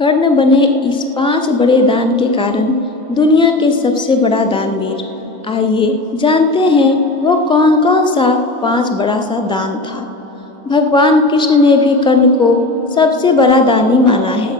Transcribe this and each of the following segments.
कर्ण बने इस 5 बड़े दान के कारण दुनिया के सबसे बड़ा दानवीर। आइए जानते हैं वो कौन कौन सा 5 बड़ा सा दान था। भगवान कृष्ण ने भी कर्ण को सबसे बड़ा दानी माना है।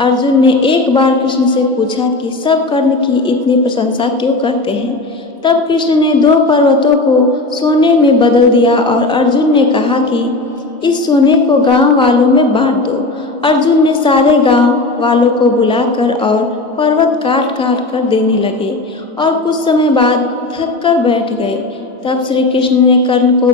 अर्जुन ने एक बार कृष्ण से पूछा कि सब कर्ण की इतनी प्रशंसा क्यों करते हैं। तब कृष्ण ने 2 पर्वतों को सोने में बदल दिया और अर्जुन ने कहा कि इस सोने को गांव वालों में बांट दो। अर्जुन ने सारे गांव वालों को बुलाकर और पर्वत काट काट कर देने लगे और कुछ समय बाद थक कर बैठ गए। तब श्री कृष्ण ने कर्ण को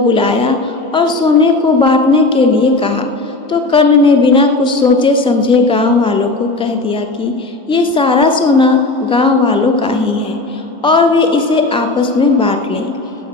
बुलाया और सोने को बांटने के लिए कहा तो कर्ण ने बिना कुछ सोचे समझे गांव वालों को कह दिया कि ये सारा सोना गांव वालों का ही है और वे इसे आपस में बांट लें।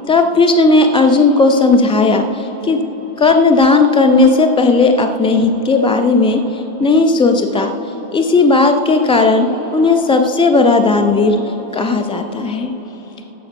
तब कृष्ण ने अर्जुन को समझाया कि कर्ण दान करने से पहले अपने हित के बारे में नहीं सोचता। इसी बात के कारण उन्हें सबसे बड़ा दानवीर कहा जाता है।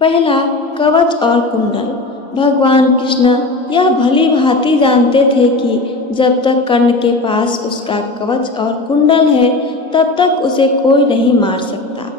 पहला, कवच और कुंडल। भगवान कृष्ण यह भली भांति जानते थे कि जब तक कर्ण के पास उसका कवच और कुंडल है तब तक उसे कोई नहीं मार सकता।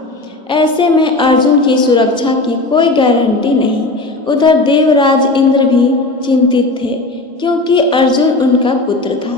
ऐसे में अर्जुन की सुरक्षा की कोई गारंटी नहीं। उधर देवराज इंद्र भी चिंतित थे क्योंकि अर्जुन उनका पुत्र था।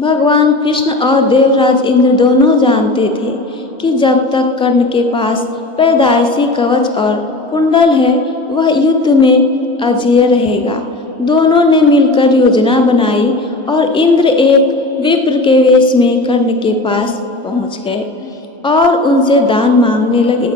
भगवान कृष्ण और देवराज इंद्र दोनों जानते थे कि जब तक कर्ण के पास पैदाइशी कवच और कुंडल है वह युद्ध में अजेय रहेगा। दोनों ने मिलकर योजना बनाई और इंद्र एक विप्र के वेश में कर्ण के पास पहुंच गए और उनसे दान मांगने लगे।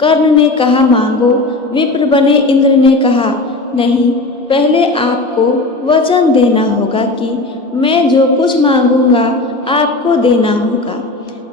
कर्ण ने कहा मांगो। विप्र बने इंद्र ने कहा नहीं, पहले आपको वचन देना होगा कि मैं जो कुछ मांगूंगा आपको देना होगा।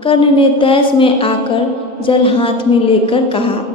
कर्ण ने तैस में आकर जल हाथ में लेकर कहा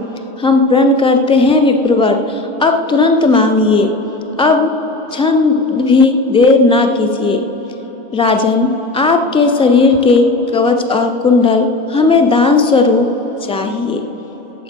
हम प्रण करते हैं विप्रवर, अब तुरंत मांगिए, अब क्षण भी देर ना कीजिए। राजन, आपके शरीर के कवच और कुंडल हमें दान स्वरूप चाहिए।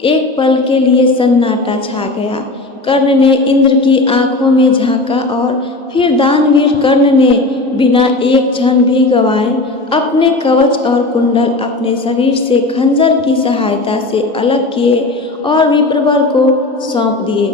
एक पल के लिए सन्नाटा छा गया। कर्ण ने इंद्र की आंखों में झांका और फिर दानवीर कर्ण ने बिना एक क्षण भी गंवाए अपने कवच और कुंडल अपने शरीर से खंजर की सहायता से अलग किए और विप्रवर को सौंप दिए।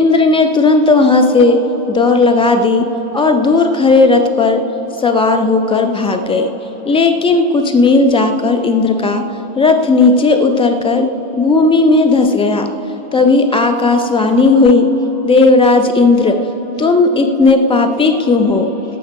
इंद्र ने तुरंत वहां से दौड़ लगा दी और दूर खड़े रथ पर सवार होकर भाग गए। लेकिन कुछ मील जाकर इंद्र का रथ नीचे उतरकर भूमि में धंस गया। तभी आकाशवाणी हुई, देवराज इंद्र, तुम इतने पापी क्यों हो?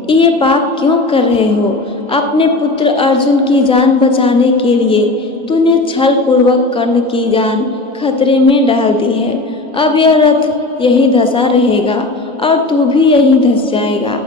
ये पाप क्यों कर रहे हो? अपने पुत्र अर्जुन की जान बचाने के लिए तूने छल पूर्वक कर्ण की जान खतरे में डाल दी है। अब यह रथ यही धंसा रहेगा और तू भी यही धंस जाएगा।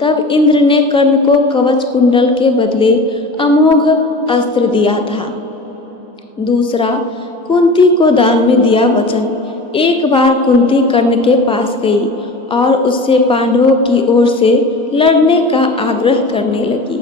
तब इंद्र ने कर्ण को कवच कुंडल के बदले अमोघ अस्त्र दिया था। दूसरा, कुंती को दान में दिया वचन। एक बार कुंती कर्ण के पास गई और उससे पांडवों की ओर से लड़ने का आग्रह करने लगी।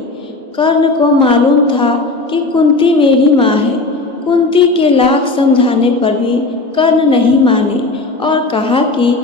कर्ण को मालूम था कि कुंती मेरी माँ है। कुंती के लाख समझाने पर भी कर्ण नहीं माने और कहा कि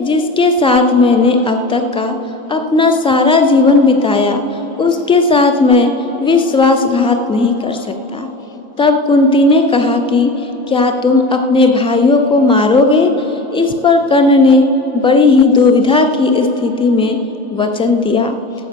जिसके साथ मैंने अब तक का अपना सारा जीवन बिताया उसके साथ मैं विश्वासघात नहीं कर सकता। तब कुंती ने कहा कि क्या तुम अपने भाइयों को मारोगे? इस पर कर्ण ने बड़ी ही दुविधा की स्थिति में वचन दिया,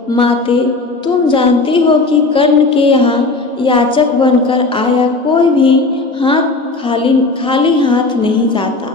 माते, तुम जानती हो कि कर्ण के यहाँ याचक बनकर आया कोई भी खाली हाथ नहीं जाता।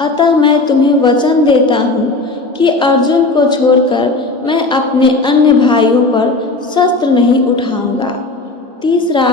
अतः मैं तुम्हें वचन देता हूँ कि अर्जुन को छोड़कर मैं अपने अन्य भाइयों पर शस्त्र नहीं उठाऊंगा। तीसरा,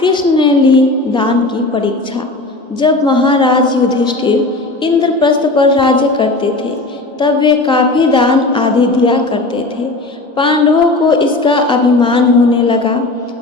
कृष्ण ने ली दान की परीक्षा। जब महाराज युधिष्ठिर इंद्रप्रस्थ पर राज्य करते थे तब वे काफी दान आदि दिया करते थे। पांडवों को इसका अभिमान होने लगा।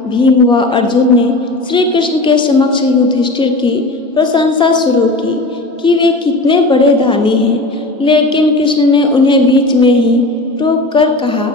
भीम व अर्जुन ने श्री कृष्ण के समक्ष युधिष्ठिर की प्रशंसा शुरू की कि वे कितने बड़े दानी हैं। लेकिन कृष्ण ने उन्हें बीच में ही रोक कर कहा,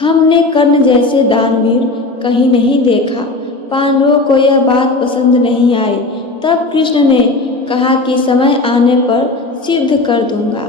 हमने कर्ण जैसे दानवीर कहीं नहीं देखा। पांडवों को यह बात पसंद नहीं आई। तब कृष्ण ने कहा कि समय आने पर सिद्ध कर दूंगा।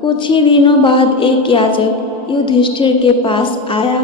कुछ ही दिनों बाद एक याचक युधिष्ठिर के पास आया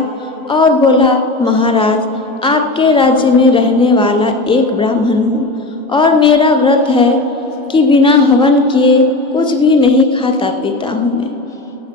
और बोला, महाराज, आपके राज्य में रहने वाला एक ब्राह्मण हूँ और मेरा व्रत है कि बिना हवन किए कुछ भी नहीं खाता पीता हूँ मैं।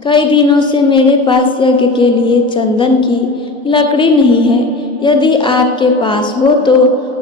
कई दिनों से मेरे पास यज्ञ के लिए चंदन की लकड़ी नहीं है। यदि आपके पास हो तो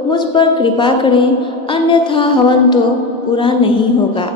मुझ पर कृपा करें, अन्यथा हवन तो पूरा नहीं होगा।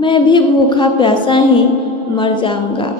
मैं भी भूखा प्यासा ही मर जाऊंगा।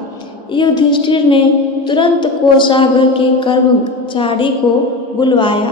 युधिष्ठिर ने तुरंत कोषागर के कर्मचारी को बुलवाया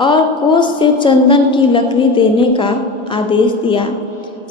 और कोष से चंदन की लकड़ी देने का आदेश दिया।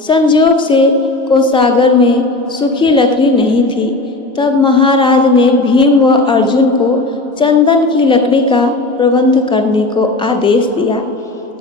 संयोग से कोषागर में सूखी लकड़ी नहीं थी। तब महाराज ने भीम व अर्जुन को चंदन की लकड़ी का प्रबंध करने को आदेश दिया,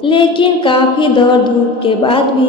लेकिन काफी दौड़ धूप के बाद भी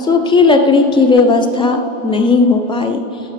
सूखी लकड़ी की व्यवस्था नहीं हो पाई।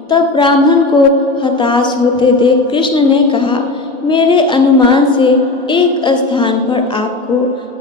तब ब्राह्मण को हताश होते देख कृष्ण ने कहा, मेरे अनुमान से एक स्थान पर आपको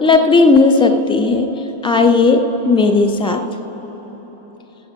लकड़ी मिल सकती है, आइए मेरे साथ।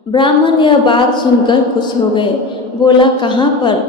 ब्राह्मण यह बात सुनकर खुश हो गए, बोला कहाँ पर?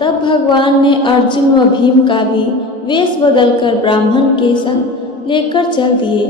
तब भगवान ने अर्जुन व भीम का भी वेश बदलकर ब्राह्मण के संग लेकर चल दिए।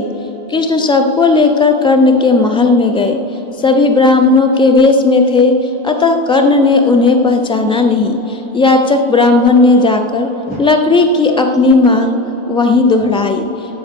कृष्ण सबको लेकर कर्ण के महल में गए। सभी ब्राह्मणों के वेश में थे, अतः कर्ण ने उन्हें पहचाना नहीं। याचक ब्राह्मण ने जाकर लकड़ी की अपनी मांग वहीं दोहराई।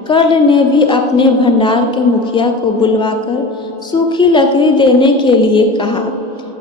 कर्ण ने भी अपने भंडार के मुखिया को बुलवाकर सूखी लकड़ी देने के लिए कहा।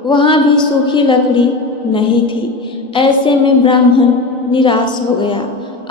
वहाँ भी सूखी लकड़ी नहीं थी। ऐसे में ब्राह्मण निराश हो गया।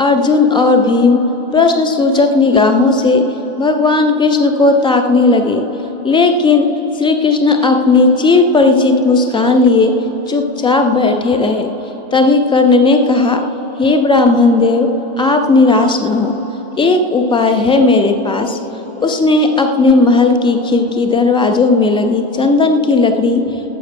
अर्जुन और भीम प्रश्न सूचक निगाहों से भगवान कृष्ण को ताकने लगे, लेकिन श्री कृष्ण अपनी चिर परिचित मुस्कान लिए चुपचाप बैठे रहे। तभी कर्ण ने कहा, हे ब्राह्मण देव, आप निराश न हो, एक उपाय है मेरे पास। उसने अपने महल की खिड़की दरवाजों में लगी चंदन की लकड़ी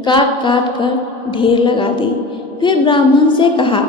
काट काट कर ढेर लगा दी। फिर ब्राह्मण से कहा,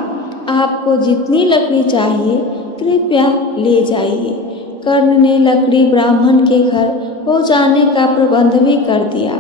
आपको जितनी लकड़ी चाहिए कृपया ले जाइए। कर्ण ने लकड़ी ब्राह्मण के घर पहुंचाने का प्रबंध भी कर दिया।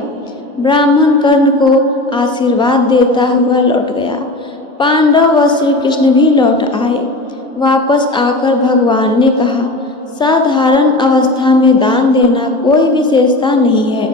ब्राह्मण कर्ण को आशीर्वाद देता हुआ लौट गया। पांडव व श्री कृष्ण भी लौट आए। वापस आकर भगवान ने कहा, साधारण अवस्था में दान देना कोई विशेषता नहीं है।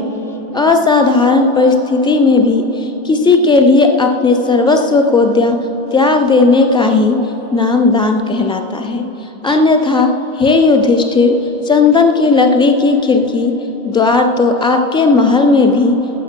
असाधारण परिस्थिति में भी किसी के लिए अपने सर्वस्व को त्याग देने का ही नाम दान कहलाता है। अन्यथा हे युधिष्ठिर, चंदन की लकड़ी की खिड़की द्वार तो आपके महल में भी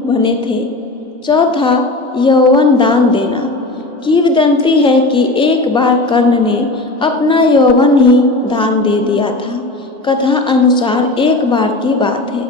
बने थे। चौथा, यौवन दान देना। किंवदंती है कि एक बार कर्ण ने अपना यौवन ही दान दे दिया था। कथा अनुसार एक बार की बात है,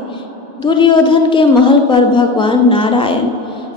दुर्योधन के महल पर भगवान नारायण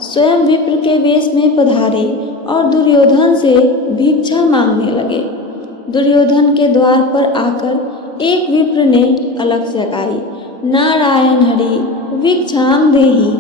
स्वयं विप्र के वेश में पधारे और दुर्योधन से भिक्षा मांगने लगे। दुर्योधन के द्वार पर आकर एक विप्र ने अलग जगाई, नारायण हरि भिक्षाम देहि।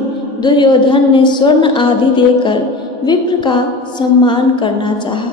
दुर्योधन ने स्वर्ण आदि देकर विप्र का सम्मान करना चाहा,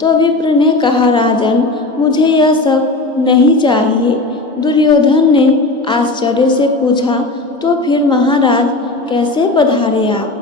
तो विप्र ने कहा, राजन मुझे यह सब नहीं चाहिए। दुर्योधन ने आश्चर्य से पूछा, तो फिर महाराज कैसे पधारे आप?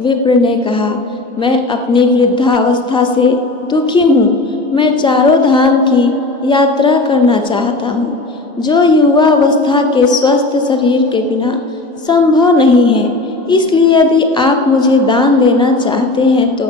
विप्र ने कहा, मैं अपनी वृद्धावस्था से दुखी हूँ। मैं चारों धाम की यात्रा करना चाहता हूँ, जो युवा अवस्था के स्वस्थ शरीर के बिना संभव नहीं है। इसलिए यदि आप मुझे दान देना चाहते हैं तो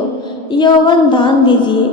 यौवन दान दीजिए।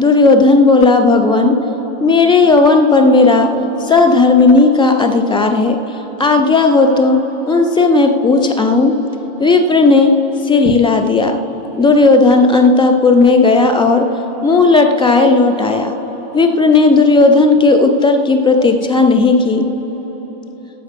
दुर्योधन बोला, भगवान मेरे यौवन पर मेरा सहधर्मिणी का अधिकार है, आज्ञा हो तो उनसे मैं पूछ आऊं। विप्र ने सिर हिला दिया। दुर्योधन अंतःपुर में गया और मुंह लटकाए लौट आया। विप्र ने दुर्योधन के उत्तर की प्रतीक्षा नहीं की,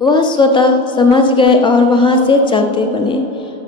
वह स्वतः समझ गए और वहां से चलते बने।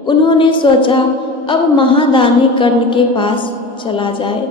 उन्होंने सोचा अब महादानी कर्ण के पास चला जाए।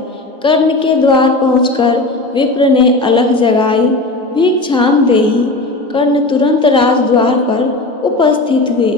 कर्ण के द्वार पहुंचकर विप्र ने अलख जगाई, भिक्षाम देहि। कर्ण तुरंत राजद्वार पर उपस्थित हुए।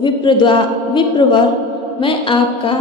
विप्रवर, मैं आपका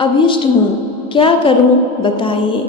अभीष्ट हूँ, क्या करूँ बताइए।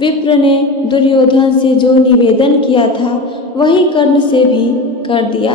विप्र ने दुर्योधन से जो निवेदन किया था वही कर्ण से भी कर दिया।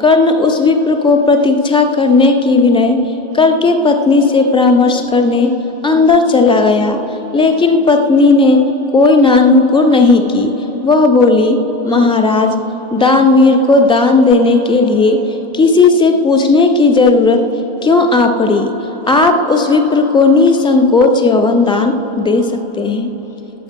कर्ण उस विप्र को प्रतीक्षा करने की विनय करके पत्नी से परामर्श करने अंदर चला गया, लेकिन पत्नी ने कोई नानुकुर नहीं की। वह बोली, महाराज दानवीर को दान देने के लिए किसी से पूछने की जरूरत क्यों आ पड़ी? आप उस विप्र को निसंकोच यौवन दान दे सकते हैं।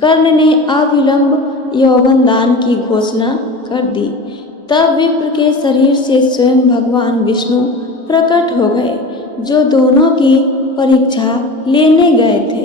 कर्ण ने अविलंब यौवन दान की घोषणा कर दी। तब विप्र के शरीर से स्वयं भगवान विष्णु प्रकट हो गए, जो दोनों की परीक्षा लेने गए थे।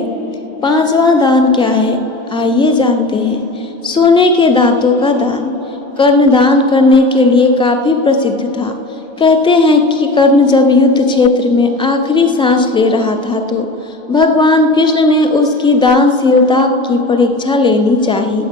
पांचवा दान क्या है, आइए जानते हैं। सोने के दांतों का दान। कर्ण दान करने के लिए काफी प्रसिद्ध था। कहते हैं कि कर्ण जब युद्ध क्षेत्र में आखिरी सांस ले रहा था तो भगवान कृष्ण ने उसकी दानशीलता की परीक्षा लेनी चाहिए।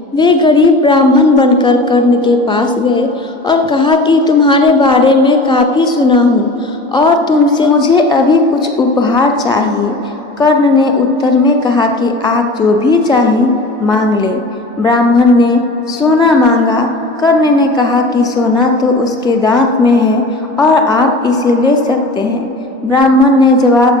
वे गरीब ब्राह्मण बनकर कर्ण के पास गए और कहा कि तुम्हारे बारे में काफी सुना हूँ और तुमसे मुझे अभी कुछ उपहार चाहिए। कर्ण ने उत्तर में कहा कि आप जो भी चाहें मांग ले। ब्राह्मण ने सोना मांगा। कर्ण ने कहा कि सोना तो उसके दांत में है और आप इसे ले सकते हैं। ब्राह्मण ने जवाब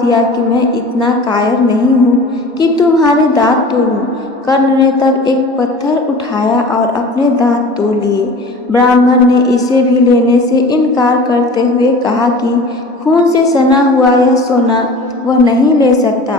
दिया कि मैं इतना कायर नहीं हूँ कि तुम्हारे दांत तोड़ूं। कर्ण ने तब एक पत्थर उठाया और अपने दांत तोड़ लिए। ब्राह्मण ने इसे भी लेने से इनकार करते हुए कहा कि खून से सना हुआ यह सोना वह नहीं ले सकता।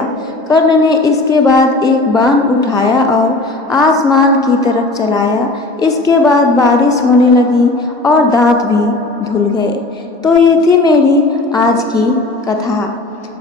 कर्ण ने इसके बाद एक बाण उठाया और आसमान की तरफ चलाया। इसके बाद बारिश होने लगी और दांत भी धुल गए। तो ये थी मेरी आज की कथा।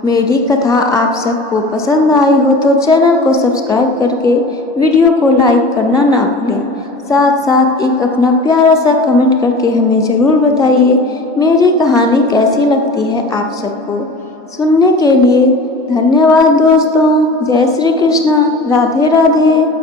मेरी कथा आप सबको पसंद आई हो तो चैनल को सब्सक्राइब करके वीडियो को लाइक करना ना भूलें। साथ साथ एक अपना प्यारा सा कमेंट करके हमें ज़रूर बताइए मेरी कहानी कैसी लगती है आप सबको। सुनने के लिए धन्यवाद दोस्तों। जय श्री कृष्णा। राधे राधे।